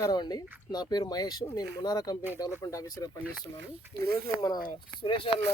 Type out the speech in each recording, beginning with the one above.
నమస్కారం అండి. నా పేరు మహేష్. నేను మునారా కంపెనీ డెవలప్మెంట్ ఆఫీసర్గా పనిచేస్తున్నాను. ఈరోజు మన సురేష్ అన్న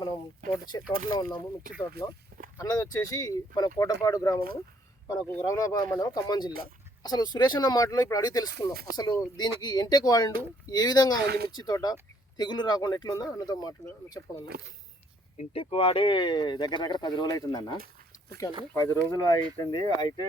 మనం తోటలో ఉన్నాము, మిర్చి తోటలో. అన్నది వచ్చేసి మన కోటపాడు గ్రామము, మనకు రమణాబాద్ మండలం, ఖమ్మం జిల్లా. అసలు సురేష్ అన్న మాటలో ఇప్పుడు అడిగి తెలుసుకుందాం. అసలు దీనికి ఎంటెక్ వాడిండు, ఏ విధంగా ఉంది మిర్చి తోట, తెగులు రాకుండా ఎట్లుందో అన్నతో చెప్పండి. ఇంటికి వాడి దగ్గర 10 రోజులు అవుతుందన్న. ఓకే అండి. 10 రోజులు అవుతుంది. అయితే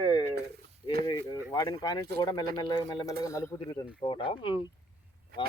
వాడిన కానించి కూడా మెల్లమెల్లగా నలుపు తిరుగుతుంది తోట.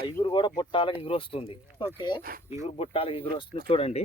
ఇగురు కూడా బుట్టాలకు ఎగురు వస్తుంది. ఓకే, ఇగురు బుట్టాలకు ఎగురు వస్తుంది చూడండి.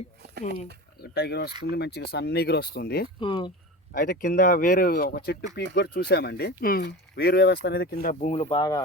ఎగురు వస్తుంది, మంచిగా సన్న ఎగురు వస్తుంది. అయితే కింద వేరు ఒక చెట్టు పీక్ కూడా చూసామండి. వేరు వ్యవస్థ అనేది కింద భూమిలో బాగా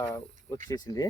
వచ్చేసింది.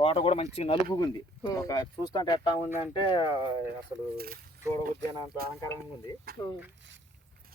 తోట కూడా మంచిగా నలుపుగుంది. ఒక చూస్తుంటే ఎట్లా ఉంది అంటే అసలు చూడవద్దు అంత అలంకారంగా ఉంది.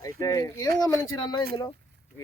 అయితే ఏం గమనించారన్న ఇందులో?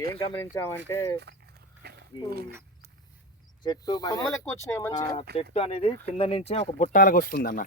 ఏం గమనించామంటే ఈ చెట్టు చెట్టు అనేది కింద నుంచి ఒక బుట్టాలకు వస్తుంది అన్న.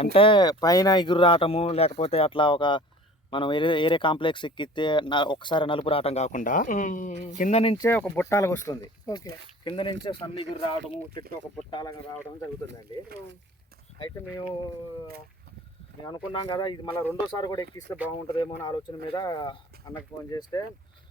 అంటే పైన ఎగురు రావటము, లేకపోతే అట్లా ఒక మనం ఏరే కాంప్లెక్స్ ఎక్కితే ఒకసారి నలుపు రావటం కాకుండా కింద నుంచే ఒక బుట్టాలకు వస్తుంది. కింద నుంచే సన్న ఎగురు రావడము, చెట్టు ఒక బుట్టాలకు రావడం జరుగుతుందండి. అయితే మేము అనుకున్నాం కదా, ఇది మళ్ళీ రెండోసారి కూడా ఎక్కిస్తే బాగుంటుందేమో అని ఆలోచన మీద అన్నకు ఫోన్ చేస్తే,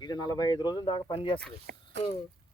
ఇది 45 రోజుల దాకా పనిచేస్తుంది.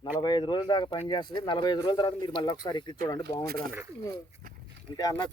45 రోజుల దాకా పనిచేస్తుంది. 45 రోజుల తర్వాత మీరు మళ్ళీ ఒకసారి ఎక్కి చూడండి, బాగుంటుంది అన్నది. అంటే అన్న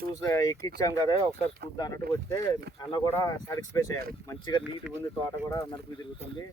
ఎక్కించాం కదా, ఒకసారి చూద్దాం అన్నట్టు వస్తే అన్న కూడా సాటిస్ఫై అయ్యారు. మంచిగా నీట్గా ఉంది, తోట కూడా నలుపు తిరుగుతుంది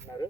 అన్నారు.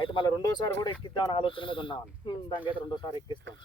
అయితే మళ్ళీ రెండోసారి కూడా ఎక్కిద్దామని ఆలోచన మీద ఉన్నామని. ఖచ్చితంగా అయితే రెండోసారి ఎక్కిస్తాం.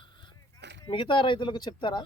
మిగతా రైతులకు చెప్తారా?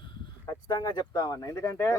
ఖచ్చితంగా చెప్తామన్న. ఎందుకంటే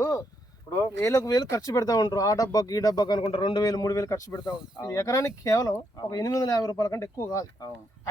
ఇప్పుడు వేలు ఖర్చు పెడతా ఉంటారు. ఆ డబ్బాకి ఈ డబ్బాకి అనుకుంటారు 2,000 3,000 ఖర్చు పెడతా ఉంటారు. ఎకరానికి కేవలం ఒక 850 రూపాయల కంటే ఎక్కువ కాదు.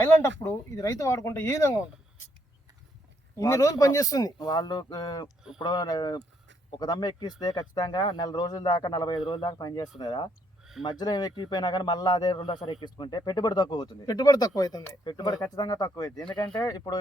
అలాంటప్పుడు ఇది రైతు వాడుకుంటే ఏ విధంగా ఉంటుంది? ఇన్ని రోజులు పనిచేస్తుంది. వాళ్ళు ఇప్పుడు ఒక దమ్మ ఎక్కిస్తే ఖచ్చితంగా 4 రోజుల దాకా 45 రోజుల దాకా పనిచేస్తుంది కదా. మధ్యలో ఏమి ఎక్కిపోయినా కానీ మళ్ళీ అదే రెండోసారి ఎక్కించుకుంటే పెట్టుబడి తక్కువ అవుతుంది. పెట్టుబడి ఖచ్చితంగా తక్కువ అవుతుంది. ఎందుకంటే ఇప్పుడు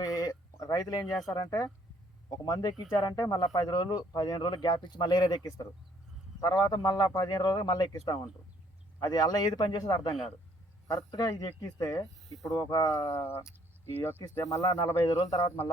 రైతులు ఏం చేస్తారంటే, ఒక మంది ఎక్కించారంటే మళ్ళీ 10 రోజులు 15 రోజులు గ్యాప్ ఇచ్చి మళ్ళీ ఏరేది ఎక్కిస్తారు. తర్వాత మళ్ళీ 15 రోజులు మళ్ళీ ఎక్కిస్తామంటారు. అది అలా ఏది పని చేసేది అర్థం కాదు. కరెక్ట్గా ఇది ఎక్కిస్తే ఇప్పుడు ఎక్కిస్తే మళ్ళీ 45 రోజుల తర్వాత మళ్ళీ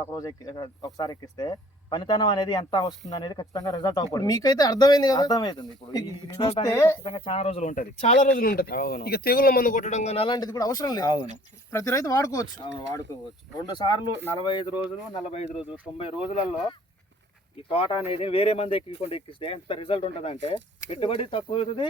ఒకసారి ఎక్కిస్తే పనితనం అనేది ఎంత వస్తుంది అనేది ఖచ్చితంగా రిజల్ట్ అవుతుంది. మీకైతే అర్థమైంది కదా? అర్థమవుతుంది. ఇప్పుడు చూస్తే చాలా రోజులు ఉంటుంది. ఇక తెగుళ్ళ మందు కొట్టడం కానీ అలాంటిది కూడా అవసరం లేదు. అవును, ప్రతి రైతు వాడుకోవచ్చు. 2 సార్లు 45 రోజులు 90 రోజులలో ఈ తోట అనేది వేరే మంది ఎక్కిస్తే ఎంత రిజల్ట్ ఉంటుంది అంటే, పెట్టుబడి తక్కువ అవుతుంది,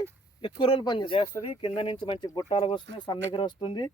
ఎక్కువ రోజులు పని చేస్తుంది. కింద నుంచి మంచి బుట్టాలకు వస్తుంది, సన్నగిరి వస్తుంది.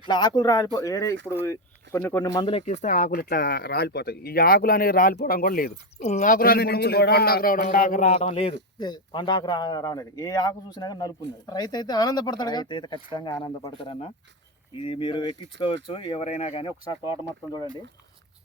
ఇట్లా ఆకులు ఇప్పుడు కొన్ని మందులు ఎక్కిస్తే ఆకులు ఇట్లా రాలిపోతాయి. ఈ ఆకులు అనేది రాలిపోవడం కూడా లేదు. రావడం లేదు, పండాకు రావడం. ఏ ఆకు చూసినా నలుపు ఉన్నది. రైతు అయితే ఆనందపడతాడు. రైతు అయితే ఖచ్చితంగా ఆనందపడతారన్న. ఇది మీరు ఎక్కించుకోవచ్చు ఎవరైనా కానీ. ఒకసారి తోట మొత్తం చూడండి,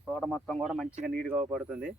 తోట మొత్తం కూడా మంచిగా నీట్గా పడుతుంది.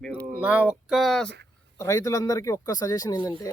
మీరు నా రైతులందరికీ ఒక్క సజెషన్ ఏంటంటే,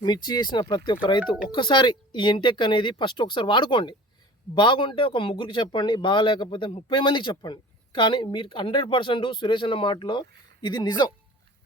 మిర్చి చేసిన ప్రతి ఒక్క రైతు ఒక్కసారి ఈ ఇంటెక్ అనేది ఫస్ట్ ఒకసారి వాడుకోండి. బాగుంటే ఒక 3కి చెప్పండి, బాగాలేకపోతే 30 మందికి చెప్పండి. కానీ మీరు 100% సురేష్ అన్న మాటలో ఇది నిజం.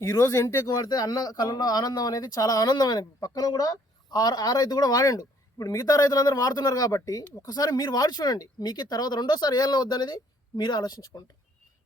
ఈరోజు ఇంటెక్ వాడితే అన్న కళ్ళలో ఆనందం అనేది చాలా ఆనందమైనది. పక్కన కూడా ఆ రైతు కూడా వాడండు. ఇప్పుడు మిగతా రైతులందరూ వాడుతున్నారు కాబట్టి ఒకసారి మీరు వాడి చూడండి. మీకే తర్వాత రెండోసారి ఏమైనా వద్దనేది మీరు ఆలోచించుకుంటారు.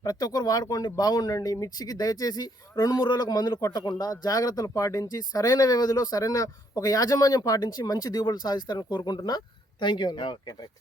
ప్రతి ఒక్కరు వాడుకోండి, బాగుండండి. మిర్చికి దయచేసి 2-3 రోజులకు మందులు కొట్టకుండా జాగ్రత్తలు పాటించి సరైన వ్యవధిలో సరైన ఒక యాజమాన్యం పాటించి మంచి దిగుబడులు సాధిస్తారని కోరుకుంటున్నా. Thank you. Okay, right.